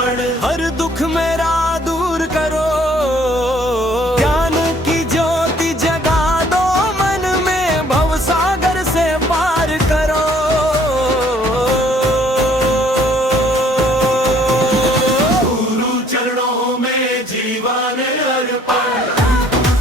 अर्पण। हर दुख मेरा दूर करो, ज्ञान की ज्योति जगा दो मन में, भव सागर से पार करो। गुरु चरणों में जीवन अर्पण,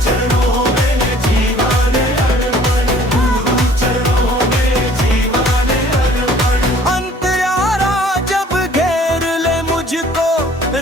चरणों में जीवन अर्पण, गुरु चरणों में जीवन अर्पण। अंतरारा जब घेर ले मुझको,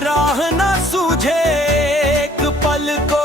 राह न सूझे एक पल को,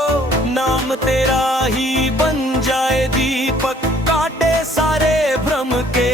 नाम तेरा ही बन जाए दीपक, काटे सारे भ्रम के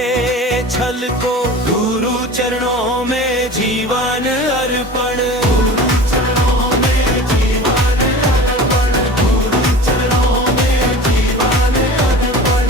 छल को। गुरु चरणों में जीवन अर्पण, गुरु चरणों में जीवन अर्पण, गुरु चरणों में जीवन अर्पण।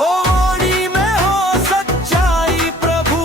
ओ वाणी में हो सच्चाई प्रभु,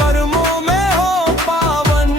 कर्मों में हो पावन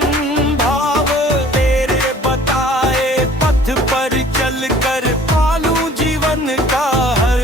भाव, तेरे बताए पथ पर चल कर पालूं जीवन का हर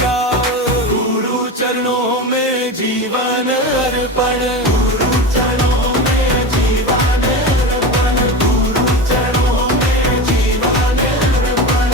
चाव। गुरु चरणों में जीवन अर्पण, गुरु चरणों में जीवन अर्पण, गुरु चरणों में जीवन अर्पण।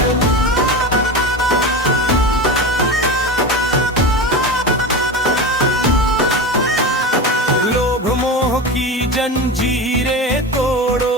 लोभ मोह की जंजीरें तोड़ो,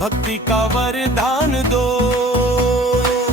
भक्ति का वरदान दो,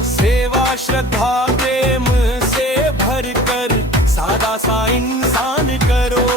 सेवा श्रद्धा प्रेम से भर कर सादा सा इंसान करो।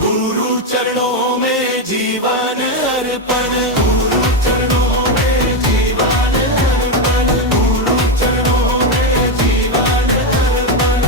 गुरु चरणों में जीवन अर्पण, गुरु चरणों में जीवन अर्पण, गुरु चरणों में जीवन अर्पण।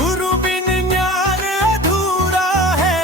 गुरु बिन ज्ञान अधूरा है,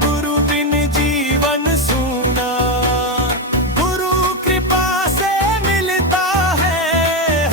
गुरु बिन जीवन सूना, गुरु कृपा से मिलता है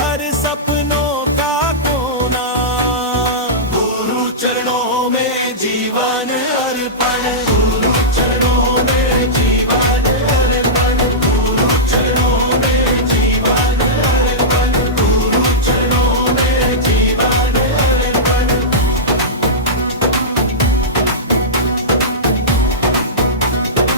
हर सपनों का कोना। गुरु चरणों में जीवन अर्पण, गुरु चरणों में जीवन अर्पण, गुरु चरणों में जीवन अर्पण, गुरु चरणों में जीवन अर्पण।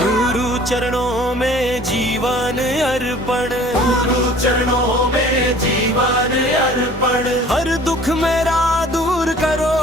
गुरु चरणों में जीवन अर्पण, गुरु चरणों में जीवन अर्पण। हर दुख मेरा दूर करो,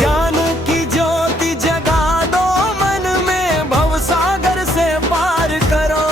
ज्ञान की ज्योति जगा दो मन में, भव सागर से पार करो।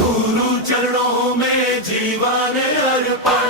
गुरु चरणों में जीवन अर्पण,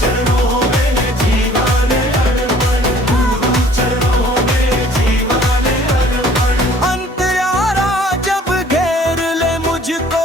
चरणों में जीवन अर्पण, गुरु चरणों में जीवन अर्पण। अंतरारा जब घेर ले मुझको,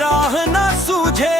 राह न सूझे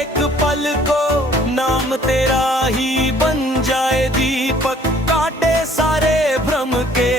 एक पल को, नाम तेरा ही बन जाए दीपक, काटे सारे भ्रम के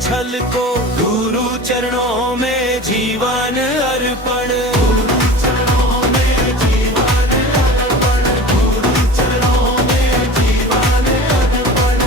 छल को। गुरु चरणों में जीवन अर्पण, गुरु चरणों में जीवन अर्पण, गुरु चरणों में जीवन अर्पण।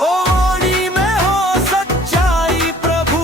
ओ वाणी में हो सच्चाई प्रभु,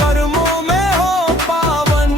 कर्मों में हो पावन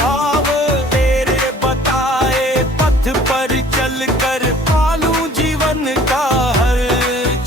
भाव, तेरे बताए पथ पर चल कर पालूं जीवन का हर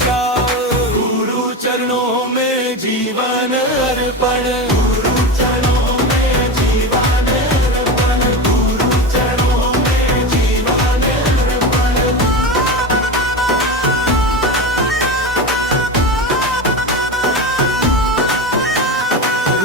चाव। गुरु चरणों में जीवन अर्पण, गुरु चरणों में जीवन अर्पण, गुरु चरणों में जीवन अर्पण।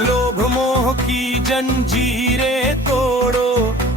लोभ मोह की जंजीरें तोड़ो,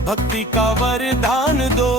भक्ति का वरदान दो,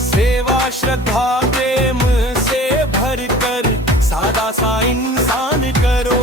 सेवा श्रद्धा प्रेम से भर कर सादा सा इंसान करो।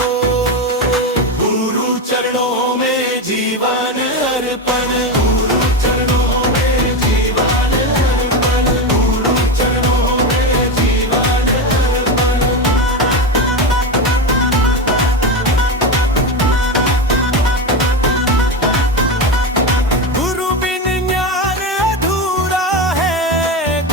गुरु चरणों में जीवन अर्पण, गुरु चरणों में जीवन अर्पण, गुरु चरणों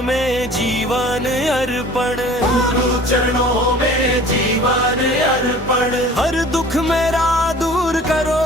चरणों में जीवन अर्पण, गुरु चरणों में जीवन अर्पण। हर दुख मेरा दूर करो,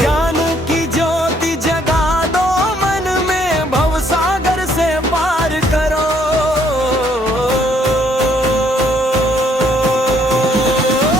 ज्ञान की ज्योति जगा दो मन में, भव सागर से पार करो।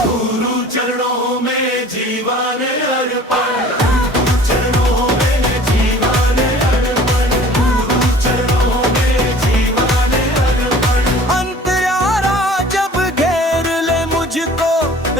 गुरु चरणों में जीवन अर्पण,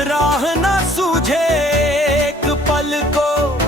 राह ना सूझे एक पल को,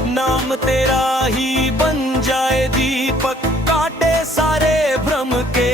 नाम तेरा ही बन जाए दीपक, काटे सारे भ्रम के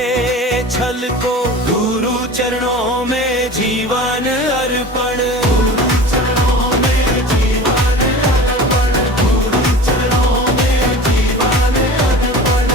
छल को। गुरु चरणों में जीवन अर्पण, गुरु चरणों में जीवन अर्पण, गुरु चरणों में जीवन अर्पण।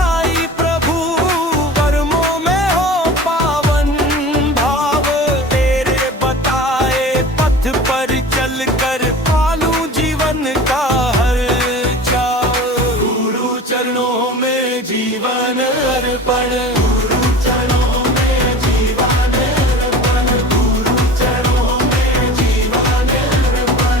जीवन अर्पण, गुरु चरणों में जीवन अर्पण, गुरु चरणों में जीवन अर्पण।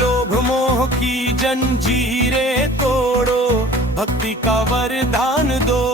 लोभ मोह की जंजीरें तोड़ो, भक्ति का वरदान दो,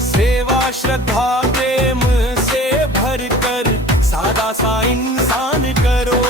सेवा श्रद्धा प्रेम से भरकर सादा सा इंसान करो।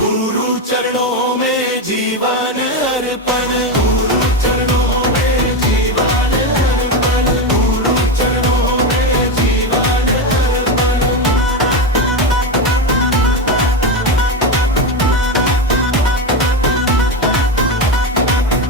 गुरु चरणों में जीवन अर्पण, गुरु चरणों में जीवन अर्पण, गुरु चरणों में जीवन अर्पण।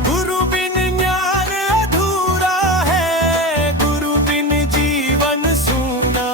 गुरु बिन ज्ञान अधूरा है, गुरु बिन जीवन सूना,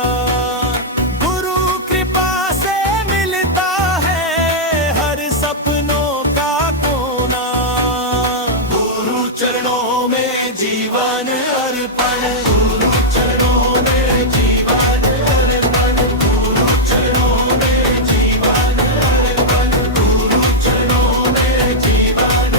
चरणों में जीवन अर्पण, गुरु चरणों में जीवन अर्पण, गुरु चरणों में जीवन अर्पण, गुरु चरणों में जीवन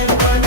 अर्पण।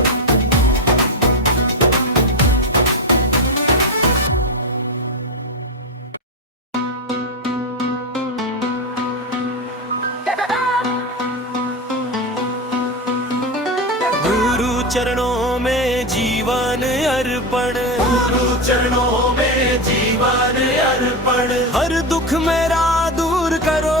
चरणों में जीवन अर्पण, गुरु चरणों में जीवन अर्पण। हर दुख मेरा दूर करो,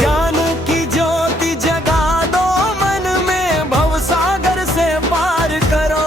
ज्ञान की ज्योति जगा दो मन में, भव सागर से पार करो।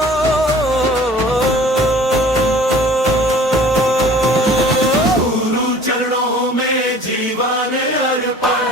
गुरु चरणों में जीवन अर्पण,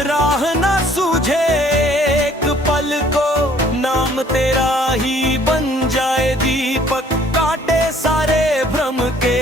राह ना सूझे एक पल को, नाम तेरा ही बन जाए दीपक, काटे सारे भ्रम के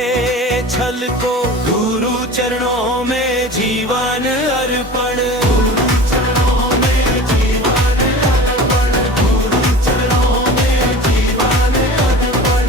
छल को। गुरु चरणों में जीवन अर्पण, गुरु चरणों में जीवन अर्पण, गुरु चरणों में जीवन अर्पण।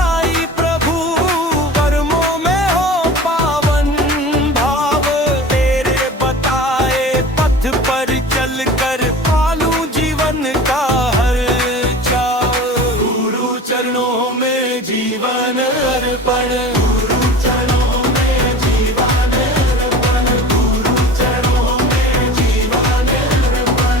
जीवन अर्पण, गुरु चरणों में जीवन अर्पण, गुरु चरणों में जीवन अर्पण।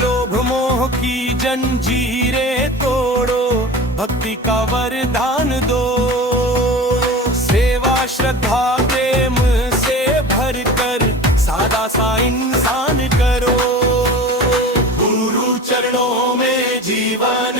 लोभ मोह की जंजीरें तोड़ो, भक्ति का वरदान दो, सेवा श्रद्धा प्रेम से भरकर सादा सा इंसान करो। गुरु चरणों में जीवन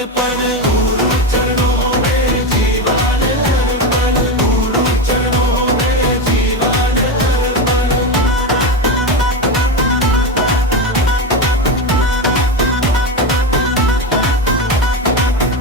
अर्पण, गुरु चरणों में जीवन अर्पण, गुरु चरणों में जीवन अर्पण।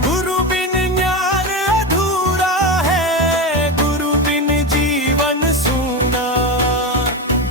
गुरु बिन ज्ञान अधूरा है, गुरु बिन जीवन सूना,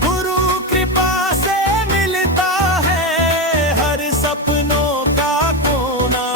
गुरु कृपा से मिलता है हर सपनों का कोना।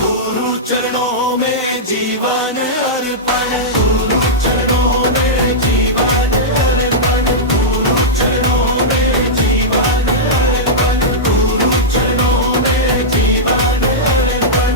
गुरु चरणों में जीवन अर्पण, गुरु चरणों में जीवन अर्पण, गुरु चरणों में जीवन अर्पण, गुरु चरणों में जीवन अर्पण।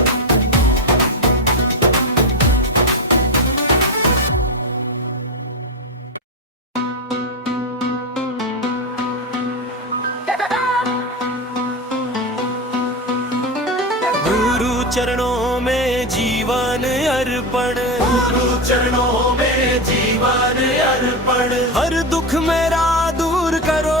गुरु चरणों में जीवन अर्पण, गुरु चरणों में जीवन अर्पण। हर दुख मेरा दूर करो,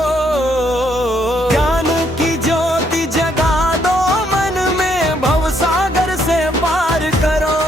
ज्ञान की ज्योति जगा दो मन में, भव सागर से पार करो।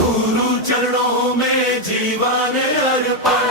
गुरु चरणों में जीवन अर्पण,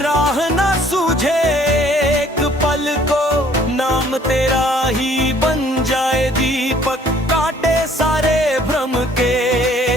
राह न सूझे एक पल को, नाम तेरा ही बन जाए दीपक, काटे सारे भ्रम के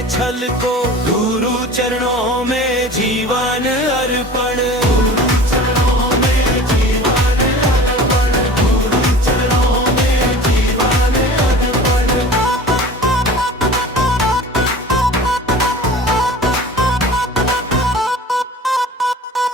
छल को। गुरु चरणों में जीवन अर्पण, गुरु चरणों में जीवन अर्पण, गुरु चरणों में जीवन अर्पण।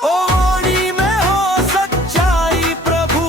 ओड़ी में हो सच्चाई प्रभु,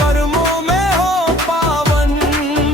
कर्मों में हो पावन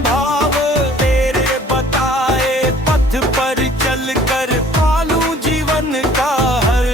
भाव, तेरे बताए पथ पर चलकर पालूं जीवन का हर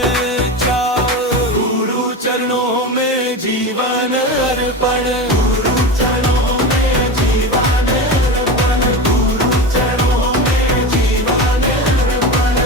चाव। गुरु चरणों में जीवन अर्पण, गुरु चरणों में जीवन अर्पण, गुरु चरणों में जीवन अर्पण।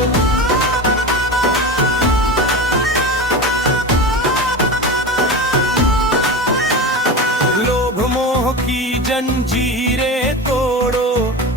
लोभ मोह की जंजीरें तोड़ो,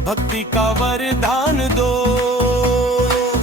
भक्ति का वरदान दो,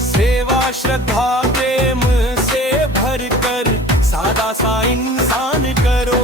सेवा श्रद्धा प्रेम से भरकर सादा सा इंसान करो।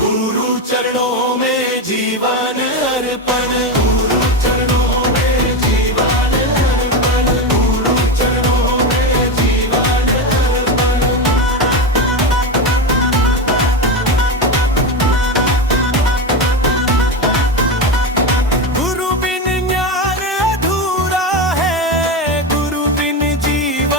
गुरु चरणों में जीवन अर्पण,